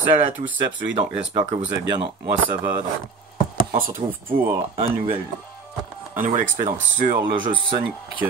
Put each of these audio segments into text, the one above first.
Salut à tous, c'est Absolu, donc j'espère que vous allez bien, donc moi ça va, donc on se retrouve pour un nouvel exploit donc sur le jeu Sonic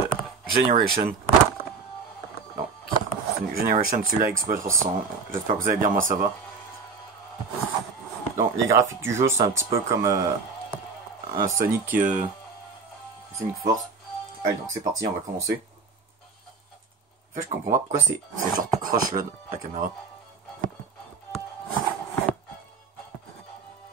Generation. Donc, Sonic Generation sur la Xbox 360, j'espère que vous allez bien, moi ça va. Donc les graphiques du jeu c'est un petit peu comme un Sonic Force. Allez donc c'est parti, on va commencer. En fait je comprends pas pourquoi c'est genre tout croche là la caméra.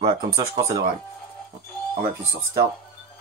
Voilà, comme ça je crois que ça devrait aller. On va appuyer sur Start.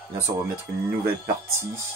Bien sûr, on va mettre une nouvelle partie.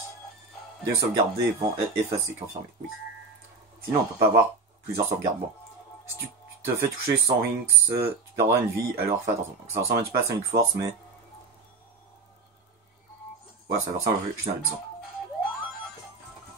Bien sauvegarder vont être effacés, confirmé, oui. Sinon, on peut pas avoir plusieurs sauvegardes. Bon, si tu te fais toucher sans rings, tu perdras une vie, alors fais attention. Donc, ça ressemble un petit peu à Sonic Force, mais... voilà, c'est la version originale, disons.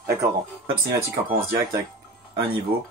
D'accord, donc, pas de cinématique, on commence direct avec un niveau.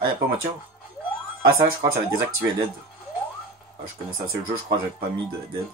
Ah, y'a pas moitié. Ah, ça, je crois que j'avais désactivé l'aide. Je connaissais assez le jeu, je crois que j'avais pas mis d'aide.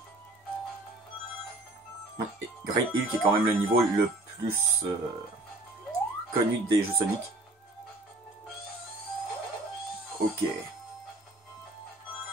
Green Hill qui est quand même le niveau le plus connu des jeux Sonic. Ok.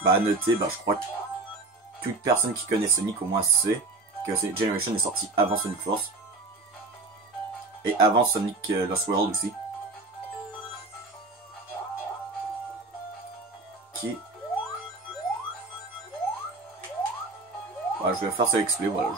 Bah à noter, bah je crois que toute personne qui connaît Sonic au moins sait que Generation est sorti avant Sonic Force. Et avant Sonic Lost World aussi. Qui... voilà, je vais faire ça exprès, voilà.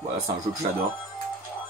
Voilà, c'est un jeu que j'adore.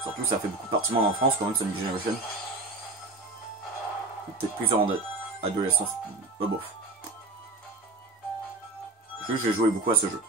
Surtout, ça fait beaucoup partie de mon enfance quand même, Sonic Generation. Peut-être plus en adolescence. Bah bof. J'ai joué beaucoup à ce jeu.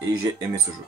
Et j'ai aimé ce jeu.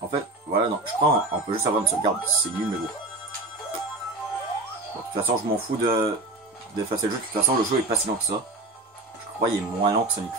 En fait, voilà, donc je crois on peut juste avoir une sauvegarde, c'est nul, mais bon. Bon, de toute façon, je m'en fous d'effacer le jeu. De toute façon, le jeu est pas si long que ça. Je crois qu'il est moins long que Sonic.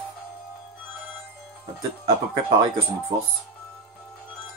Peut-être à peu près pareil que Sonic Force.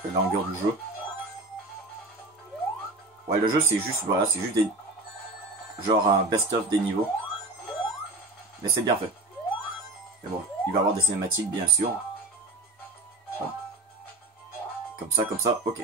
La longueur du jeu. Ouais, le jeu c'est juste, voilà, c'est juste des... genre un best-of des niveaux. Mais c'est bien fait. Mais bon, il va y avoir des cinématiques, bien sûr. Bon. Comme ça, ok.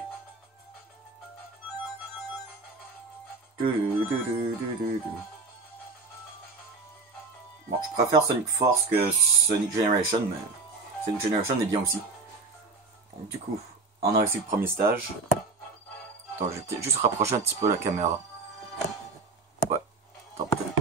Bon, je préfère Sonic Force que Sonic Generation, mais Sonic Generation est bien aussi. Donc, du coup, on a réussi le premier stage. Attends, je vais peut-être juste rapprocher un petit peu la caméra. Ouais, attends, peut-être.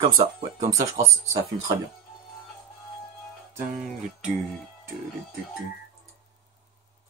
Comme ça, ouais, comme ça, je crois que ça filme très bien.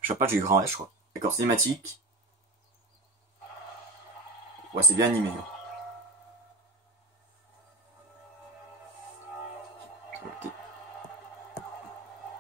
Je sais pas, j'ai eu grand S, je crois. D'accord, cinématique. Ouais, c'est bien animé.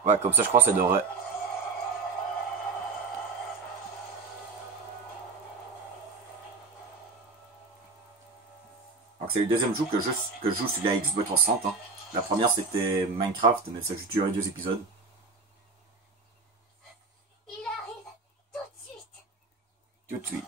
Ouais, comme ça, je crois que ça devrait... donc c'est le deuxième jeu que je joue sur la Xbox 360. Hein. La première c'était Minecraft, mais ça a juste duré 2 épisodes. Il arrive tout de suite. Tout de suite.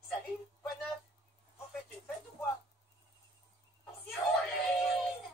Salut, quoi de neuf? Vous faites une fête ou quoi? Surprise.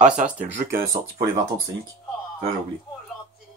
Ah ça, c'était le jeu qui est sorti pour les 20 ans de Sonic. Ça j'ai oublié. Trop gentil.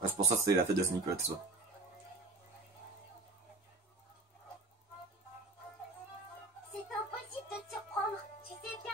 Ouais, c'est pour ça que c'était la fête de Sonic, là, tout ça. C'est impossible de te surprendre, tu sais bien.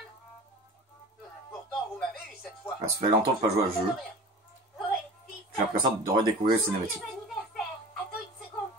Pourtant, vous m'avez eu cette fois. Ah, ça fait longtemps que je n'ai pas joué à ce jeu. Ouais, c'est J'ai l'impression de redécouvrir les cinématiques. Joyeux anniversaire. Attends une seconde.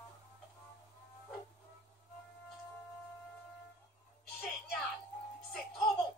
Génial. C'est trop bon.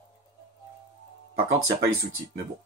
Par contre, il n'y a pas les sous-titres, mais bon,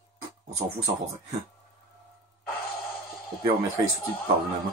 on s'en fout, c'est en français. Au pire, on mettrait les sous-titres par vous-même.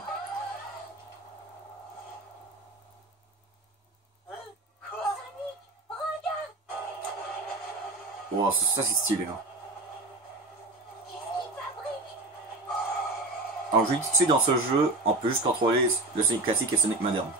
Quoi? Sonic, regarde. Oh, ça c'est stylé. Hein. Qu'est-ce qu'il fabrique? Alors, je lui dis, tu sais, dans ce jeu, on peut juste contrôler le Sonic classique et Sonic moderne.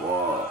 Wow.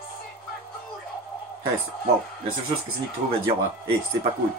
C'est pas cool. Hey, wow. La seule chose que Sonic trouve à dire, voilà. Hey, c'est pas cool.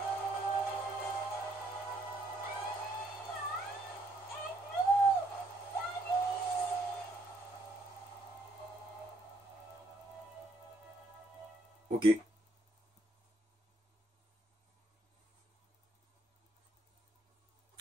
Ok.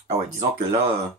Ah ouais, disons que là,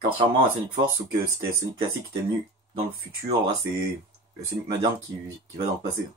contrairement à Sonic Force, où que c'était Sonic classique qui était venu dans le futur, là c'est le Sonic moderne qui va dans le passé.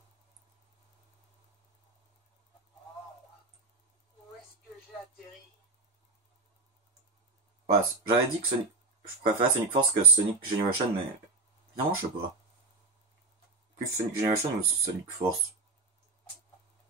Où est-ce que j'ai atterri? Ouais, j'avais dit que je préférais Sonic Force que Sonic Generation, mais finalement je sais pas. Plus Sonic Generation ou Sonic Force.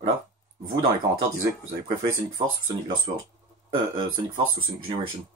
Voilà. Vous dans les commentaires disiez que vous avez préféré Sonic Force ou Sonic Lost World. Sonic Force ou Sonic Generation.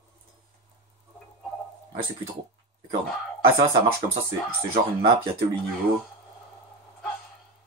Ouais, c'est plus trop. D'accord. Ah, c'est vrai, ça marche comme ça, c'est genre une map, il y a tous les niveaux.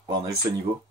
Ouais, on a juste ce niveau.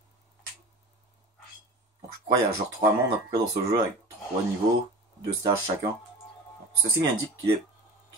Donc je crois qu'il y a genre 3 mondes à peu près dans ce jeu avec 3 niveaux, 2 stages chacun. Ceci m'indique qu'il est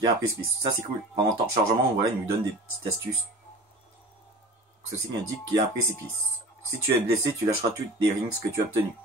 un précipice. Ça c'est cool. Pendant le temps de chargement, voilà, il nous donne des petites astuces. Ceci m'indique qu'il y a un précipice. Si tu es blessé, tu lâcheras toutes les rings que tu as obtenus.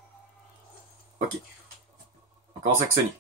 Ok. On commence avec Sonic.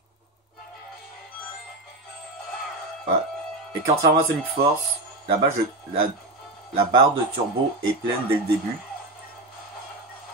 Voilà. Et contrairement à Sonic Force, là-bas, la barre de turbo est pleine dès le début.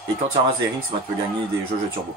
Et quand tu ramasses les rings, tu peux gagner des jeux de turbo.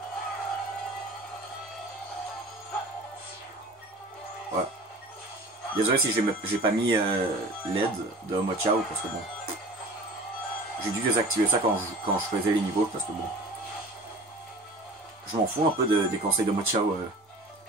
Voilà. Désolé si j'ai pas mis l'aide de Omochao parce que bon. J'ai dû désactiver ça quand je faisais les niveaux parce que bon. Je m'en fous un peu des conseils de Omochao.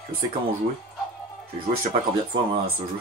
Je sais comment jouer. J'ai joué je sais pas combien de fois moi à ce jeu.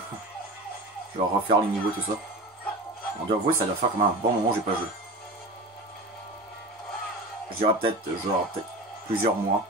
Je vais refaire les niveaux tout ça. On doit avouer ça doit faire comme un bon moment que j'ai pas joué. Je dirais peut-être plusieurs mois.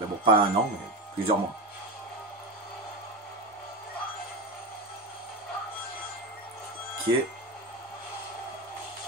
Mais bon, pas un an, mais plusieurs mois. Ok.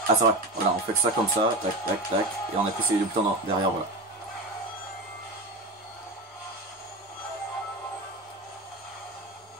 Ah, c'est vrai. Voilà, on fait que ça comme ça. Tac, tac, tac. Et on appuie sur les deux boutons derrière, voilà.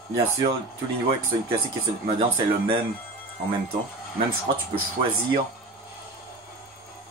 Bien sûr, tous les niveaux avec Sonic classique et Sonic moderne, c'est le même en même temps. Même, je crois, tu peux choisir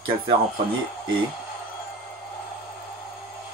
quel faire en premier et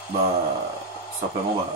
bah simplement bah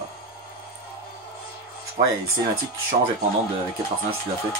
je crois qu'il y a les cinématiques qui changent dépendant de quel personnage tu l'as fait.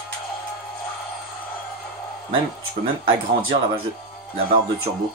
Même tu peux même agrandir la barre de turbo.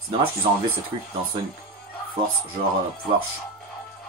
C'est dommage qu'ils ont enlevé ces trucs dans Sonic Force, genre pouvoir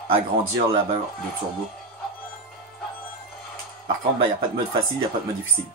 agrandir la barre de turbo. Par contre, bah il n'y a pas de mode facile, il n'y a pas de mode difficile.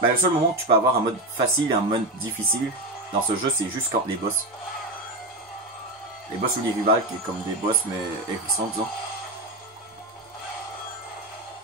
Bah le seul moment où tu peux avoir un mode facile et un mode difficile dans ce jeu, c'est juste quand les boss. Les boss ou les rivales qui est comme des boss mais hérissants disons.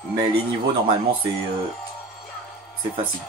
Mais les niveaux normalement c'est facile.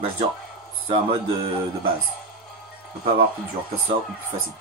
Bah je veux dire, c'est un mode de base. Tu peux pas avoir plus dur que ça ou plus facile.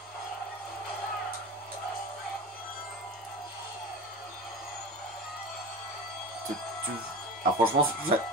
Ah franchement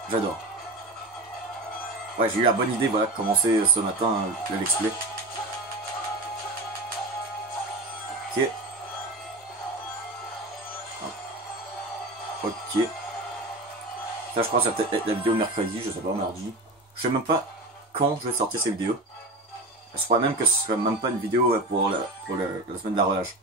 j'adore. Ouais j'ai eu la bonne idée voilà de commencer ce matin le let's play. Ok. Ok. Ça je crois que ça va peut-être être la vidéo mercredi, je sais pas, mardi. Je sais même pas quand je vais sortir ces vidéos. Je crois même que ce serait même pas une vidéo pour la semaine de la relâche.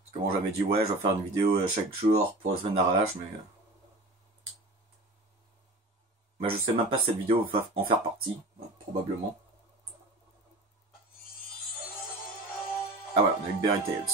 Parce que bon j'avais dit ouais je vais faire une vidéo chaque jour pour la semaine de la relâche mais je sais même pas si cette vidéo va en faire partie, probablement. Ah ouais, on a eu Berry Tales.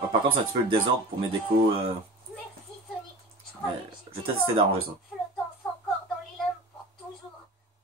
Ouais, par contre c'est un petit peu le désordre pour mes décos. Merci Sonic. Je vais peut-être essayer d'arranger ça. Flottant encore dans les limbes pour toujours.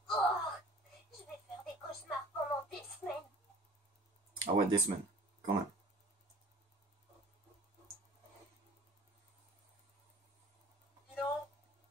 Oh, je vais faire des cauchemars pendant des semaines. Ah ouais, des semaines, quand même. Dis donc,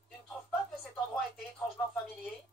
tu ne trouves pas que cet endroit était étrangement familier?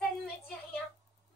Ça ne me dit rien.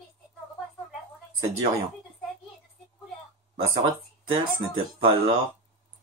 Mais cet endroit semble avoir été Ça te dit rien. de sa vie et de ses couleurs. Bah c'est vrai, Tails n'était pas là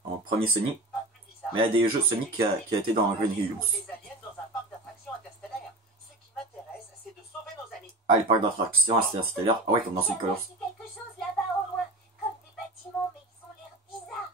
en premier Sonic, Pas plus bizarre. mais il y a des jeux Sonic qui a été dans Green Hills. Des aliens dans un parc d'attractions interstellaires. Ce qui m'intéresse, c'est de sauver nos amis. Ah, les parcs d'attractions interstellaires. Ah ouais, comme dans Sonic Colors. J'ai quelque chose là-bas au loin, comme des bâtiments, mais ils ont l'air bizarres.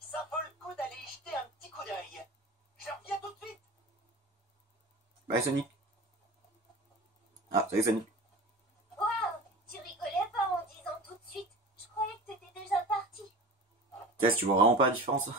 Ça vaut le coup d'aller y jeter un petit coup d'œil. Je reviens tout de suite. Bye Sonic. Ah, salut Sonic. Waouh, tu rigolais pas en disant tout de suite. Je croyais que t'étais déjà parti. Qu'est-ce, tu vois vraiment pas la différence?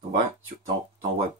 T'en vois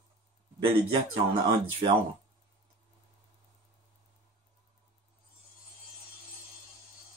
bel et bien qu'il y en a un différent.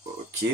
Ok.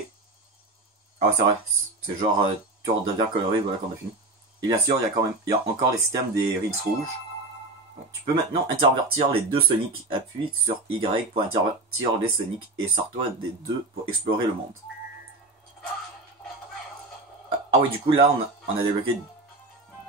Ah c'est vrai, c'est genre tour de bien coloré, voilà qu'on a fini. Et bien sûr, il y a encore les systèmes des rings rouges. Donc, tu peux maintenant intervertir les deux Sonic. Appuie sur Y pour intervertir les Sonic et sors-toi des deux pour explorer le monde. Ah oui, du coup là on a débloqué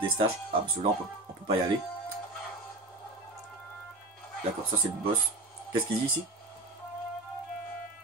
des stages. Ah parce que là on peut pas y aller. D'accord, ça c'est le boss. Qu'est-ce qu'il dit ici?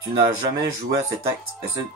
Tu n'as jamais joué à cet acte. Essaye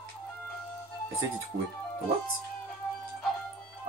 d'y trouver. What?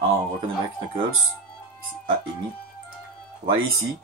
Ah, on reconnaît Mike Knuckles. Ici, Amy. On va aller ici.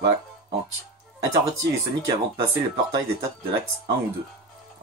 Voilà. Donc, intervertis les Sonic avant de passer le portail d'étape de l'acte 1 ou 2.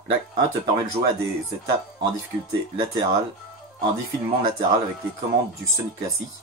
L'acte 1 te permet de jouer à des étapes en difficulté latérale, en défilement latéral avec les commandes du Sonic classique.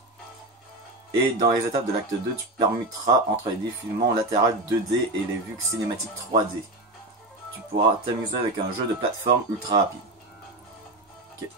Et dans les étapes de l'acte 2, tu permuteras entre les défilements latéral 2D et les vues cinématiques 3D. Tu pourras t'amuser avec un jeu de plateforme ultra rapide. Okay.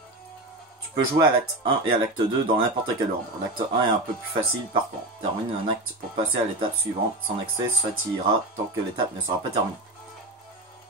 Tu peux jouer à l'acte 1 et à l'acte 2 dans n'importe quel ordre. L'acte 1 est un peu plus facile par contre. Termine un acte pour passer à l'étape suivante. Son accès s'attirera tant que l'étape ne sera pas terminée.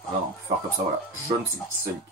Voilà, on peut faire comme ça, voilà. Jaune, c'est le petit Sonic.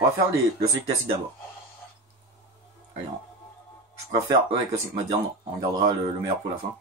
On va faire le Sonic classique d'abord. Allez, non. Je préfère le classique moderne. On gardera le meilleur pour la fin.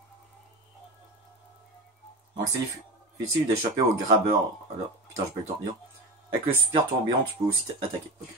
Donc c'est difficile d'échapper au grabbeur. Alors, putain, j'ai pas eu le temps de lire. Avec le super tourbillon, tu peux aussi attaquer. Okay.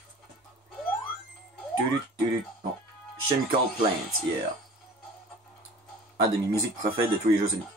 Non. Chemical Plant, yeah. Un de mes musiques préférées de tous les jeux Sonic.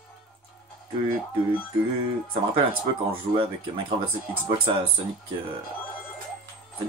Ça me rappelle un petit peu quand je jouais avec Minecraft vs Xbox à Sonic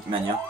Mania.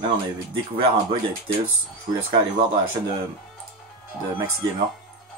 Même on avait découvert un bug avec Tails. Je vous laisserai aller voir dans la chaîne de Maxi Gamer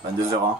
22h01.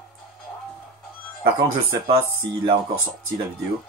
Par contre, je sais pas s'il a encore sorti la vidéo.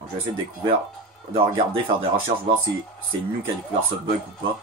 Donc, je vais essayer de regarder, faire des recherches, voir si c'est nous qui a découvert ce bug ou pas.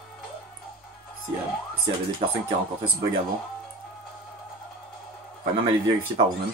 S'il y avait des personnes qui ont rencontré ce bug avant. Enfin, même aller vérifier par vous-même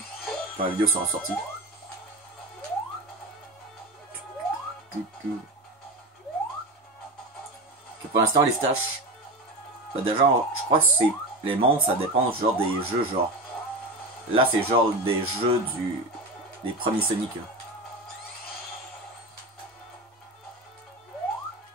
quand la vidéo sera sortie. Okay, pour l'instant, les stages. Bah, déjà, je crois que c'est les mondes, ça dépend genre des jeux, genre. Là, c'est genre des jeux des premiers Sonic. Là.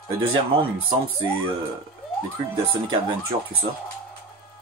Le deuxième monde, il me semble, c'est les trucs de Sonic Adventure, tout ça.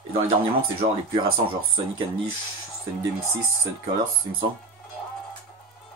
Et dans les derniers mondes, c'est genre les plus récents, genre Sonic Unleashed, Sonic 2006, Sonic Colors, il me semble.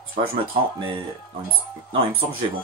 Je sais pas, je me trompe, mais non, il me semble que j'ai bon.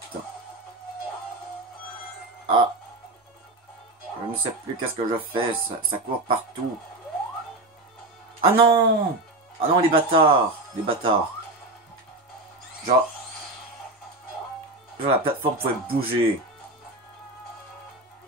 Putain. Ah. Je ne sais plus qu'est-ce que je fais, ça court partout. Ah non! Ah non, les bâtards! Les bâtards. Genre la plateforme pouvait bouger.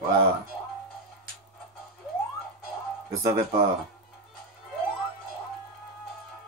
Voilà. Je savais pas.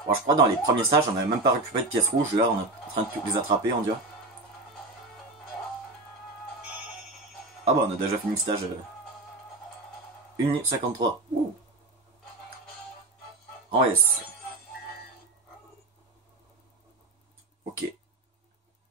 Bon, je crois dans les premiers stages, on n'avait même pas récupéré de pièces rouges. Là, on est en train de les attraper, on dirait. Ah bah, on a déjà fini le stage. 1 minute 53. Ouh. En S. Ok.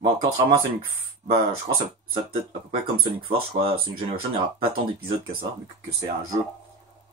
Bon, contrairement à Sonic... Bah, je crois que ça peut-être à peu près comme Sonic Force. Je crois Sonic Generation, il n'y aura pas tant d'épisodes que ça, vu que c'est un jeu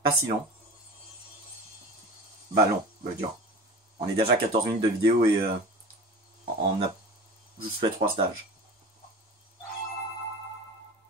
pas si long. Bah long, je veux dire. On est déjà à 14 minutes de vidéo et on a juste fait 3 stages.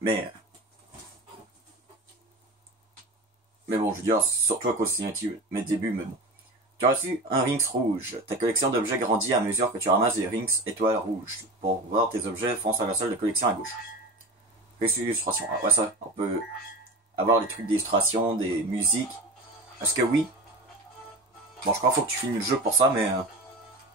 Mais bon, je veux dire, surtout à cause de mes débuts, mais bon. Tu as reçu un rings rouge. Ta collection d'objets grandit à mesure que tu ramasses des rings étoiles rouges. Pour voir tes objets, fonce à la salle de collection à gauche. Plus d'illustration. Ah ouais, ça, on peut avoir les trucs d'illustration, des musiques. Est-ce que oui? Bon, je crois qu'il faut que tu finisses le jeu pour ça, mais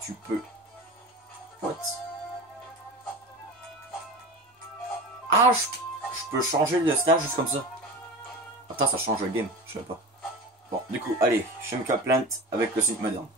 tu peux. What? Ah, je peux changer le stage juste comme ça. Attends, ça change le game, je sais pas. Bon, du coup, allez, Chemical Plant avec le Sonic moderne.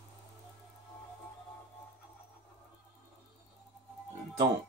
Donc.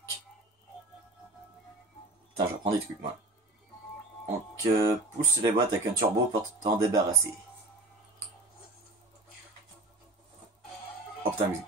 Putain, je vais prendre des trucs, moi. Donc, pousse les boîtes avec un turbo pour t'en débarrasser. Oh putain, la musique.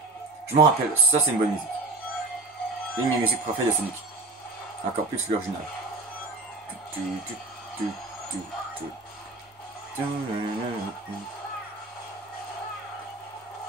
Je m'en rappelle, ça c'est une bonne musique. Une de mes musiques préférées de Sonic. Encore plus que l'original.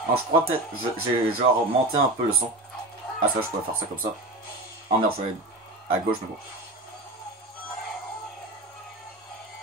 Alors je crois peut-être, j'ai genre monté un peu le son. Ah ça je pourrais faire ça comme ça. Oh merde, je vais aller à gauche mais bon.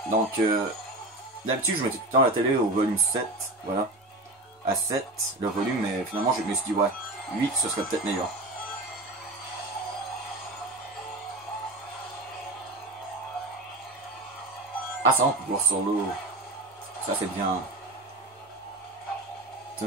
Donc d'habitude je mettais tout le temps la télé au volume 7, voilà. À 7 le volume, mais finalement je me suis dit ouais, 8 ce serait peut-être meilleur. Ah ça on peut voir sur l'eau. Ça c'est bien. Ça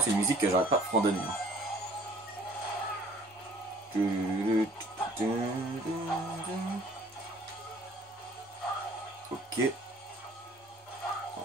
c'est une musique que j'arrête pas de fredonner. Ok.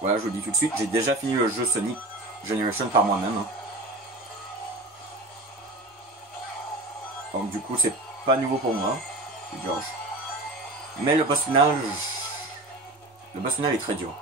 Voilà, je vous le dis tout de suite, j'ai déjà fini le jeu Sonic Generation par moi-même. Hein. Donc du coup c'est pas nouveau pour moi. Mais le boss final, est très dur.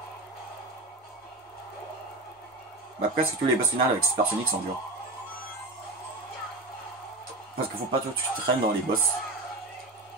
Bah presque tous les boss finales avec Super Sonic sont durs. Parce qu'il faut pas que tu traînes dans les boss.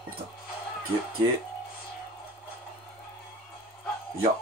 Putain. Ok.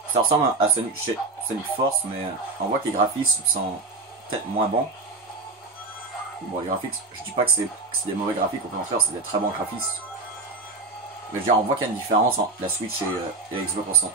Ça ressemble à Sonic Force, mais on voit que les graphismes sont peut-être moins bons. Bon, les graphiques, je dis pas que c'est des mauvais graphiques, au contraire, c'est des très bons graphismes. Mais on voit qu'il y a une différence entre la Switch et la Xbox 360.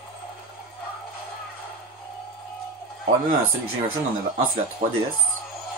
Alors même un Sonic Generation, on en avait un sur la 3DS,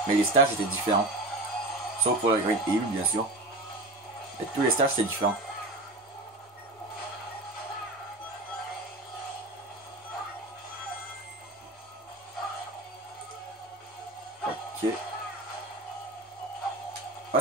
mais les stages étaient différents. Sauf pour le Green Hill, bien sûr. Et tous les stages étaient différents. Ok. Ouais,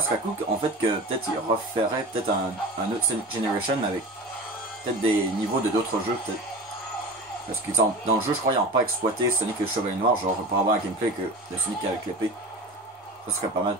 ce serait cool en fait que peut-être ils referaient peut-être un autre Sonic Generation avec peut-être des niveaux de d'autres jeux peut-être. Parce que dans le jeu je crois qu'ils n'ont pas exploité Sonic et le Chevalier Noir, genre pour avoir un gameplay que le Sonic avec l'épée. Ça serait pas mal.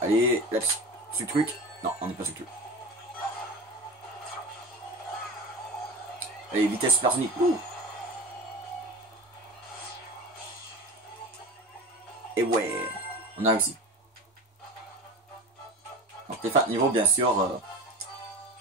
Allez, là, ce truc. Non, on n'est pas sur le truc. Allez, vitesse supersonique. Et ouais, on a réussi. Donc les fins de niveau, bien sûr,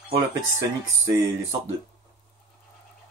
pour le petit Sonic, c'est les sortes de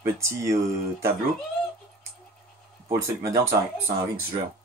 petits tableaux. Pour le Sonic moderne, c'est un ring géant.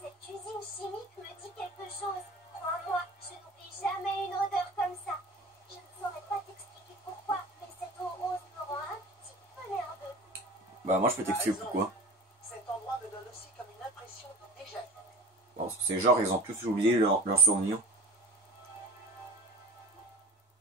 Cette usine chimique me dit quelque chose. Crois-moi, je n'oublie jamais une odeur comme ça. Je ne saurais pas t'expliquer pourquoi, mais cette eau rose me rend un petit peu nerveux. Bah moi je peux t'expliquer pourquoi. Cet endroit me donne aussi comme une impression de déjà vu. Bon, c'est genre ils ont tous oublié leurs souvenirs.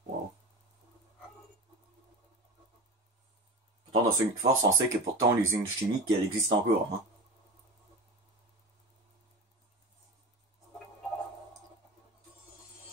Wow. Pourtant dans Sonic Force on sait que pourtant l'usine chimique elle existe encore. Hein.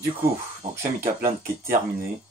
Du coup, donc Chemical Plant qui est terminé.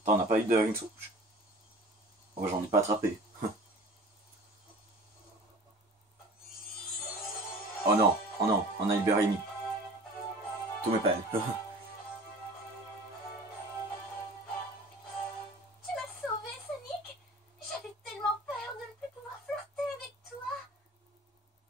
Attends, on n'a pas eu de ring switch. Oh, j'en ai pas attrapé. Oh non, on a libéré Amy. Tous mes peines. Tu m'as sauvé, Sonic. J'avais tellement peur de ne plus pouvoir flirter avec toi.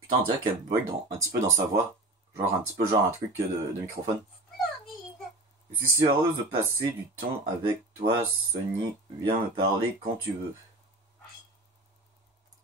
Putain, on dirait qu'elle bug un petit peu dans sa voix. Genre un petit peu genre un truc de microphone. Splendide. Je suis si heureuse de passer du temps avec toi, Sonic. Viens me parler quand tu veux.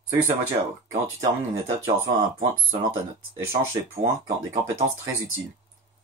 Salut Samachao. Quand tu termines une étape, tu reçois un point selon ta note. Échange ces points quand des compétences très utiles.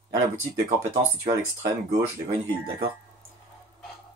Il y a la boutique de compétences située à l'extrême gauche des Green Hill, d'accord?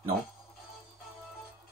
Non.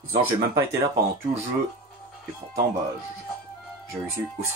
Disons, j'ai même pas été là pendant tout le jeu. Et pourtant, bah, j'ai réussi aussi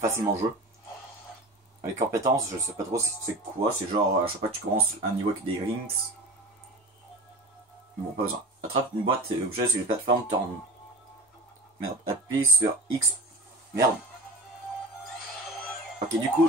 facilement le jeu. Les compétences, je sais pas trop c'est quoi. C'est genre, à chaque fois que tu commences un niveau avec des rings. Bon, pas besoin. Attrape une boîte et objet sur les plateformes, tourne. Merde, appuie sur X. Merde. Ok, du coup,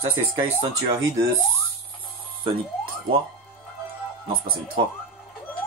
ça c'est Sky Sanctuary de Sonic 3. Non, c'est pas Sonic 3.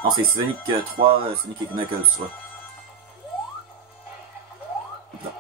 Non, c'est Sonic 3, Sonic et Knuckles, ouais. Putain.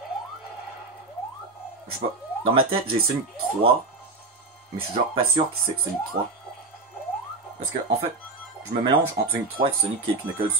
Je sais pas. Dans ma tête, j'ai Sonic 3. Mais je suis genre pas sûr que c'est Sonic 3. Parce que, en fait, je me mélange entre Sonic 3 et Sonic et Knuckles.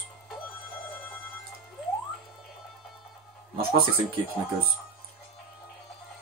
Non, je pense que c'est Sonic Knuckles.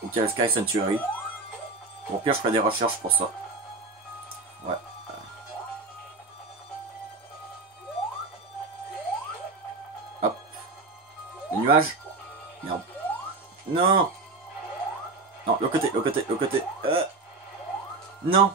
Ou qu'il y a le Sky Sanctuary. Au pire, je ferai des recherches pour ça. Ouais. Hop. Les nuages. Merde. Non. Non, le côté, le côté, le côté. Non.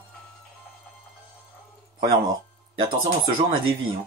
Première mort. Et attention, dans ce jeu, on a des vies. Hein.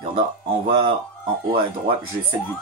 Regarde là, on va en haut à droite, j'ai 7 vies.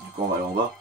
Du coup, on va aller en bas.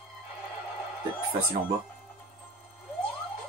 Peut-être plus facile en bas.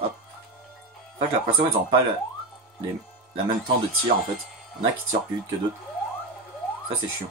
Hop. En fait, j'ai l'impression qu'ils n'ont pas la même temps de tir en fait. Il y en a qui tirent plus vite que d'autres. Ça, c'est chiant.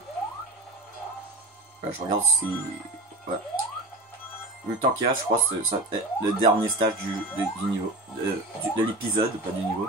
Là, je regarde si. Ouais. Vu le temps qu'il y a, je crois que c'est le dernier stage du niveau. De l'épisode, pas du niveau.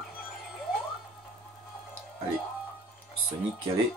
Allez. Sonic, allez.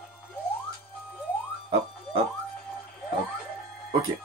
Hop, hop, hop. Ok.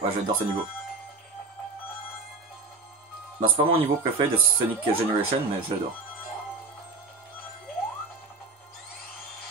Ouais, j'adore ce niveau. Bah, c'est pas mon niveau préféré de Sonic Generation, mais j'adore.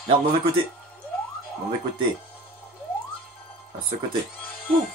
Merde, mauvais côté. Mauvais côté. À ce côté. Ouh.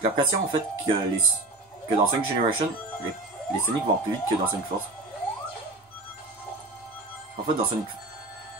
J'ai l'impression en fait que dans Sonic Generation, les Sonic vont plus vite que dans Sonic Force. En fait, dans Sonic...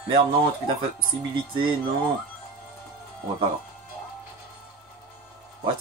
Merde, non, truc d'infaillibilité, non. On va pas grave. What?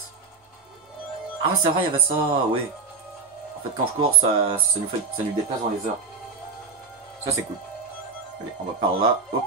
Ah, c'est vrai, il y avait ça, oui. En fait, quand je cours, ça nous déplace dans les heures. Ça, c'est cool. Allez, on va par là. Hop.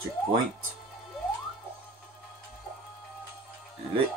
Checkpoint. Les...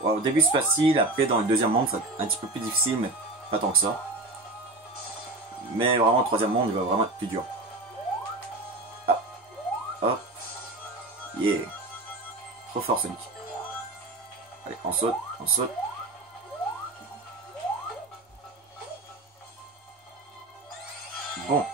Ouais, au début c'est facile, après dans le deuxième monde c'est un petit peu plus difficile, mais pas tant que ça. Mais vraiment le troisième monde il va vraiment être plus dur. Ah. Hop. Yeah. Trop fort Sonic. Allez, on saute, on saute. Bon.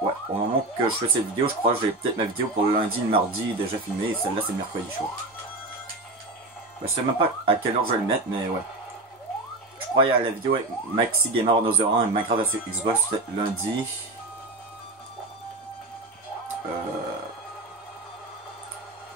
Ouais, au moment que je fais cette vidéo, je crois que j'ai peut-être ma vidéo pour le lundi, le mardi déjà filmée, et celle-là c'est le mercredi, je crois. Bah, je sais même pas à quelle heure je vais le mettre, mais ouais. Je crois qu'il y a la vidéo avec Maxi Gamer Another 1 et Minecraft vs Xbox peut-être lundi.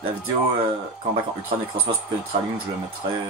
La vidéo Combat contre Ultra Necrosmos pour Ultra Link, je le mettrai.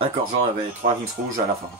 D'accord, genre il y avait 3 rings rouges à la fin.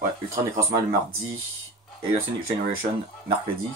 Ouais, Ultra Necrosmos le mardi et la Sonic Generation mercredi.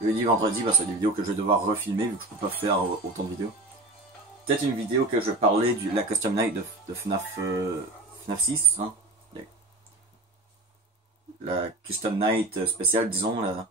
Jeudi, vendredi, bah, c'est des vidéos que je vais devoir refilmer vu que je peux pas faire autant de vidéos. Peut-être une vidéo que je parlais de la Custom Night de FNAF 6. Hein. La Custom Night spéciale, disons.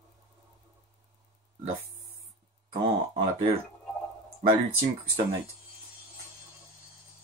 Comment on l'appelait? Bah, l'ultime Custom Night.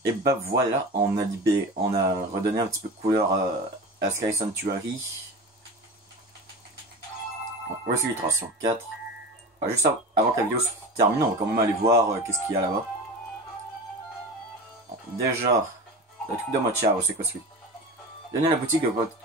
Et bah voilà, on a redonné un petit peu de couleur à Sky Sanctuary. Bon, voici l'iteration 4. Alors, juste avant que la vidéo se termine, on va quand même aller voir qu'est-ce qu'il y a là-bas. Bon, déjà, le truc de Mochao, c'est quoi celui? Donnez la boutique de votre...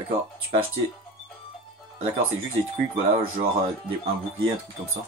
D'accord, tu peux acheter... D'accord, c'est juste des trucs, voilà, genre un bouclier, un truc comme ça.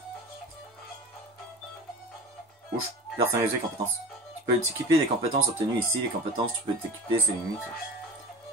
Ouch, personnaliser compétences. Tu peux t'équiper des compétences obtenues ici, les compétences, tu peux t'équiper, c'est limite.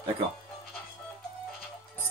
D'accord.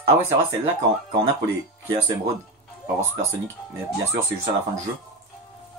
Ah ouais, c'est vrai, c'est là quand on a pour les Chaos Emerald, pour avoir Super Sonic, mais bien sûr, c'est juste à la fin du jeu.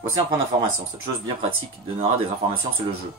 Voici un point d'information. Cette chose bien pratique donnera des informations sur le jeu.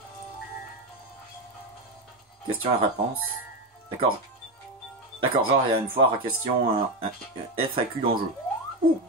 Questions et réponses. D'accord. D'accord, genre il y a une fois question un FAQ dans le jeu. Ouh.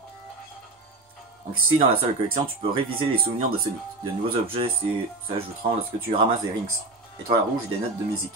Donc ici dans la salle de collection, tu peux réviser les souvenirs de Sonic. De nouveaux objets s'ajouteront lorsque tu ramasses des rings, étoiles rouges et des notes de musique.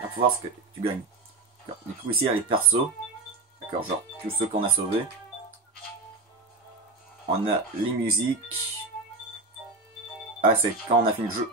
On va voir ce que tu gagnes. Du coup ici il y a les persos. D'accord, genre tous ceux qu'on a sauvés. On a les musiques. Ah, c'est quand on a fini le jeu.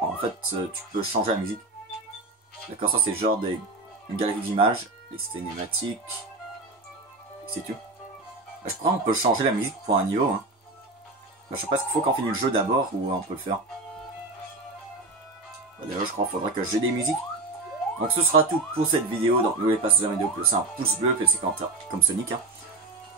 En fait, tu peux changer la musique. D'accord, ça c'est genre une galerie d'images, les cinématiques. C'est tout. Je crois qu'on peut changer la musique pour un niveau. Hein. Je sais pas s'il faut qu'on finisse le jeu d'abord ou on peut le faire. D'ailleurs, je crois qu'il faudra que j'ai des musiques. Donc ce sera tout pour cette vidéo. Donc n'oubliez pas de la vidéo, c'est un pouce bleu, c'est comme Sonic. Hein.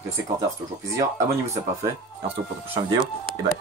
Laissez commentaire, c'est toujours plaisir. Abonnez-vous si ce n'est pas fait. Et on se retrouve pour une prochaine vidéo. Et bye.